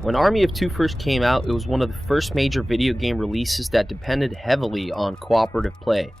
When Army of Two first came out, it was one of the first major video game releases that depended heavily on cooperative play.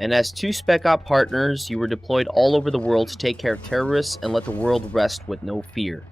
And as two Spec Op partners, you were deployed all over the world to take care of terrorists and let the world rest with no fear.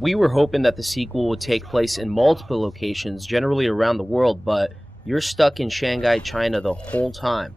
We were hoping that the sequel would take place in multiple locations, generally around the world, but you're stuck in Shanghai, China the whole time.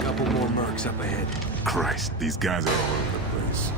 Couple more mercs up ahead. Christ, these guys are all over the place.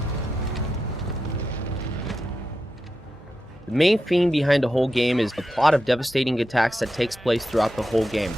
The main theme behind the whole game is a plot of devastating attacks that takes place throughout the whole game.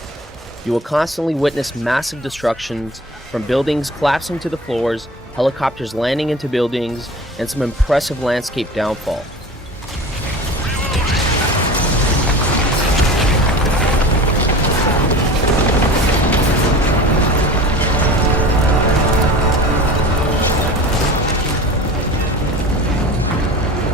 You will constantly witness massive destructions, from buildings collapsing to the floors, helicopters landing into buildings, and some impressive landscape downfall.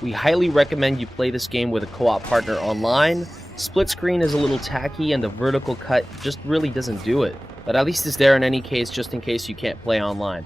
We highly recommend you play this game with a co-op partner online. Split screen is a little tacky and the vertical cut just really doesn't do it, but at least it's there in any case just in case you can't play online.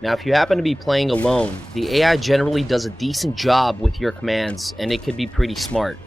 Now if you happen to be playing alone, the AI generally does a decent job with your commands and it could be pretty smart.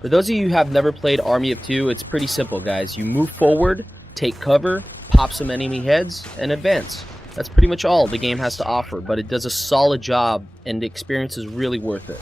For those of you who have never played Army of Two, it's pretty simple guys. You move forward, take cover, pop some enemy heads, and advance. That's pretty much all the game has to offer, but it does a solid job and the experience is really worth it.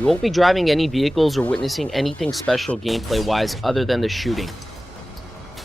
You won't be driving any vehicles or witnessing anything special gameplay-wise other than the shooting.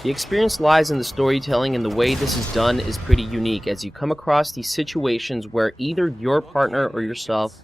The experience lies in the storytelling, and the way this is done is pretty unique as you come across these situations where either your partner or yourself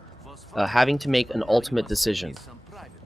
having to make an ultimate decision.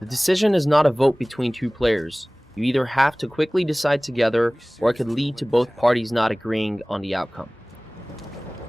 The decision is not a vote between two players. You either have to quickly decide together, or it could lead to both parties not agreeing on the outcome.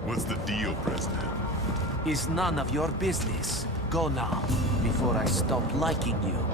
What's the deal, President? It's none of your business. Go now, before I stop liking you.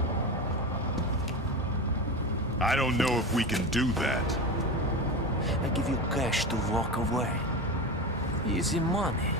I don't know if we can do that. I give you cash to walk away. Easy money.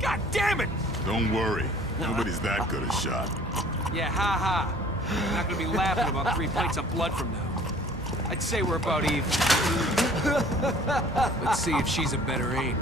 God damn it! Don't worry. Nobody's that good a shot. Yeah, ha. I'm not gonna be laughing about 3 pints of blood from now. I'd say we're about even. Let's see if she's a better aim.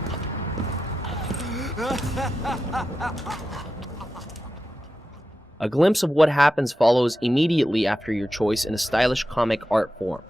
A glimpse of what happens follows immediately after your choice in a stylish comic art form.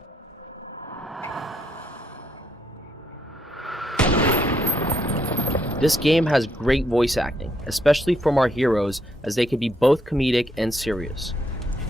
This game has great voice acting, especially from our heroes, as they can be both comedic and serious.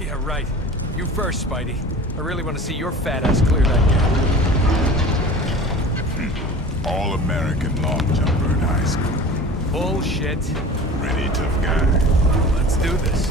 Yeah, right. You first, Spidey. I really want to see your fat ass clear that gap. All-American long jumper in high school. Bullshit. Pretty tough guy. Let's do this.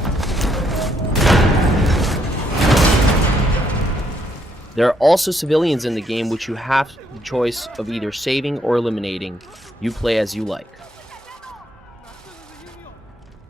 There are also civilians in the game which you have the choice of either saving or eliminating. You play as you like.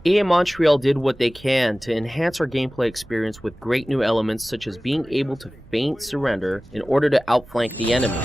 EA Montreal did what they can to enhance our gameplay experience with great new elements such as being able to feint surrender in order to outflank the enemy.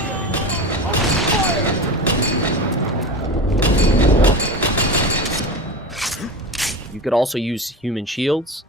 You could also use human shields.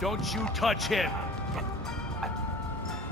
Don't you touch him!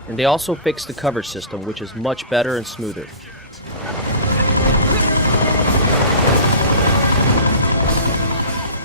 And they also fixed the cover system, which is much better and smoother.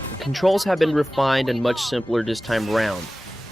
The controls have been refined and much simpler this time around.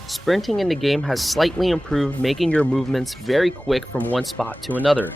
Sprinting in the game has slightly improved, making your movements very quick from one spot to another.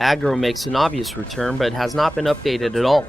Aggro makes an obvious return, but it has not been updated at all.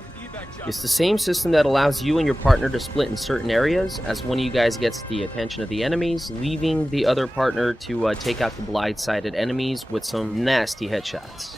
It's the same system that allows you and your partner to split in certain areas, as one of you guys gets the attention of the enemies, leaving the other partner to take out the blindsided enemies with some nasty headshots.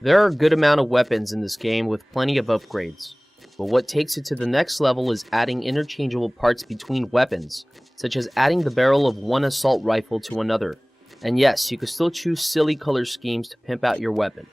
There are a good amount of weapons in this game with plenty of upgrades, but what takes it to the next level is adding interchangeable parts between weapons, such as adding the barrel of one assault rifle to another. And yes, you can still choose silly color schemes to pimp out your weapon.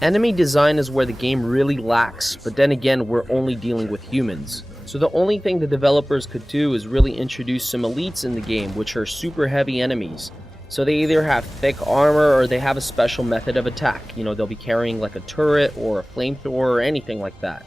Enemy design is where the game really lacks, but then again we're only dealing with humans, So the only thing the developers could do is really introduce some elites in the game, which are super heavy enemies. So they either have thick armor or they have a special method of attack. You know, they'll be carrying like a turret or a flamethrower or anything like that.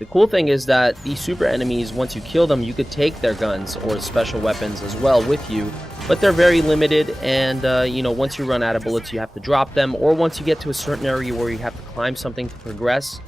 The cool thing is that these super enemies, once you kill them, you could take their guns or special weapons as well with you, but they're very limited, and you know, once you run out of bullets you have to drop them, or once you get to a certain area where you have to climb something to progress,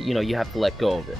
you know, you have to let go of it.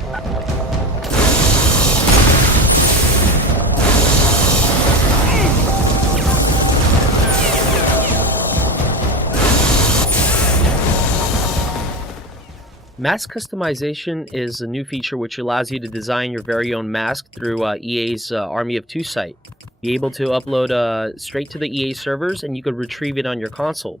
Mask customization is a new feature which allows you to design your very own mask through EA's Army of Two site. Be able to upload straight to the EA servers, and you could retrieve it on your console.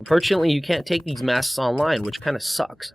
Unfortunately, you can't take these masks online, which kind of sucks.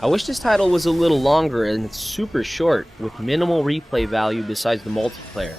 I wish this title was a little longer, and it's super short, with minimal replay value besides the multiplayer.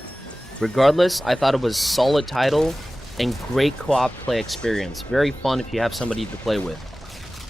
Regardless, I thought it was a solid title and great co-op play experience. Very fun if you have somebody to play with.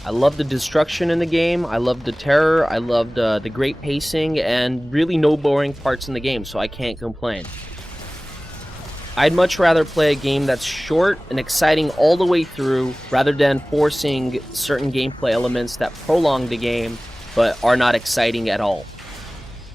I loved the destruction in the game, I loved the terror, I loved the great pacing, and really no boring parts in the game, so I can't complain. I'd much rather play a game that's short and exciting all the way through, rather than forcing certain gameplay elements that prolong the game, but are not exciting at all.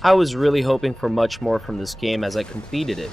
I was really hoping for much more from this game as I completed it.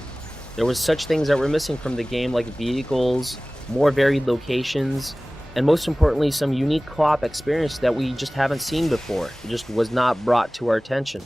There were such things that were missing from the game, like vehicles, more varied locations, and most importantly, some unique co-op experience that we just haven't seen before. It just was not brought to our attention.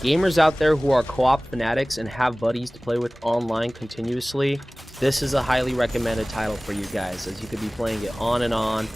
Gamers out there who are co-op fanatics and have buddies to play with online continuously, this is a highly recommended title for you guys, as you could be playing it on and on,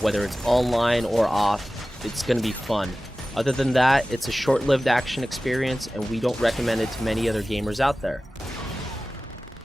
whether it's online or off. It's going to be fun. Other than that, it's a short-lived action experience, and we don't recommend it to many other gamers out there.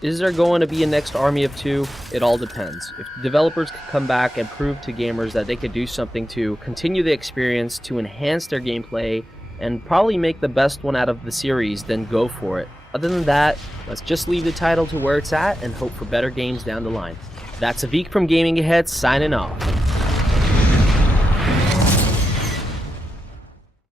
Is there going to be a next Army of Two? It all depends. If the developers could come back and prove to gamers that they could do something to continue the experience, to enhance their gameplay, and probably make the best one out of the series, then go for it. Other than that, let's just leave the title to where it's at and hope for better games down the line. That's Avik from Gaming Ahead signing off.